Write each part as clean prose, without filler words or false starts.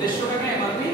150 টাকা, এমআরপি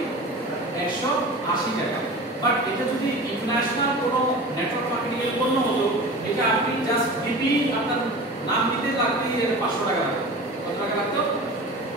180 টাকা। বাট এটা যদি ইন্টারন্যাশনাল কোনো নেটওয়ার্ক মার্কেটিং এর পণ্য হতো, এটা আপনি জাস্ট বিপি আপনার নাম দিতে লাগতেই 500 টাকা লাগতো। কত টাকা লাগতো?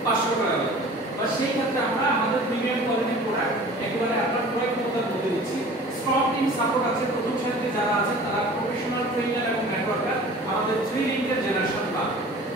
500 টাকা লাগতো। বা সেই ক্ষেত্রে আমরা আমাদের প্রিমিয়াম কোয়ালিটির প্রোডাক্ট একেবারে আপনার ক্রয় ক্ষমতার মধ্যে দিচ্ছি। স্টক টিম সাপোর্ট আছে, প্রথম শ্রেণীতে যারা আছেন তারা প্রফেশনাল ট্রেনার এবং নেটওয়ার্কার, আমাদের 3 লিংকের জেনারেশন প্ল্যান।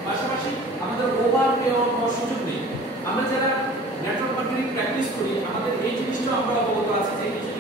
পাশাপাশি আমাদের ওভার পে হওয়ার সুযোগ নেই। আমরা যারা নেটওয়ার্ক মার্কেটিং প্র্যাকটিস করি আমাদের এই জিনিসটা আমরা অবগত আছে যে কিছু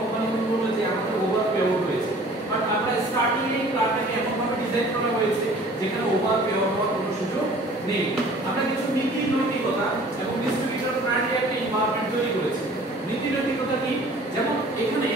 কোম্পানিগুলো বলে যে আমাদের ওভার পে হয়েছে। বাট আমরা স্টার্টিং এই প্ল্যানটাকে এমনভাবে ডিজাইন করা হয়েছে যেখানে ওভার পে হওয়ার কোনো সুযোগ নেই। আমরা কিছু নীতি নৈতিকতা এবং ডিস্ট্রিবিউটর ফ্রেন্ডলি একটা এনভায়রনমেন্ট তৈরি করেছি। নীতি নৈতিকতা কি? যেমন এখানে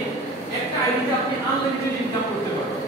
একটা আইডিতে আপনি আনলিমিটেড ইনকাম করতে পারবেন।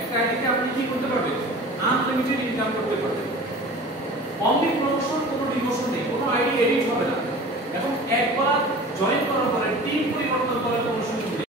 একটা আইডিতে আপনি কি করতে পারবেন? আনলিমিটেড ইনকাম করতে পারবেন। অনলি প্রমোশন, কোনো ডিমোশন নেই, কোনো আইডি এডিট হবে না। এবং একবার জয়েন করার